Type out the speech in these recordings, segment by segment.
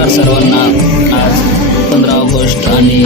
नमस्कार सर्वांना. आज 15 ऑगस्ट आणि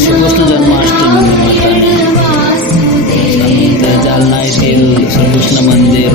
श्रीकृष्ण जन्माष्टमी निमित्ताने जालना येथील श्रीकृष्ण मंदिर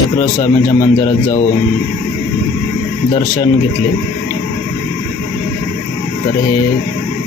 चक्रस्वामींच्या मंदिरात जाऊन दर्शन घेतले. तर हे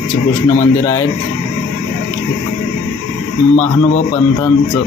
श्रीकृष्ण मंदिर आहेत महानुभाव पंथांचं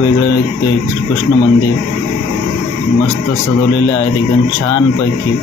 वेगळं ते श्रीकृष्ण मंदिर मस्त सजवलेले आहेत एकदम छानपैकी.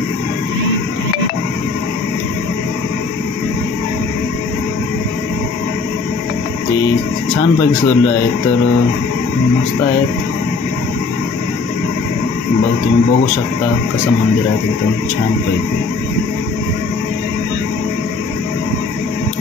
ते छानपैकी सजवलेले आहेत तर मस्त आहेत. तुम्ही बघू शकता कसं मंदिर आहे एकदम छानपैकी.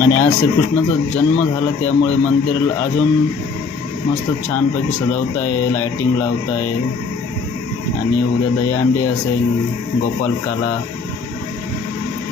आणि आज श्रीकृष्णाचा जन्म झाला त्यामुळे मंदिराला अजून मस्त छानपैकी सजवत आहे, लायटिंग लावत आहे. आणि उद्या दहीहंडी असेल, गोपालकाला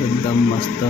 एकदम मस्त.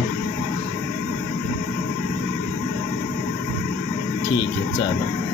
ठीक आहे, चालेल.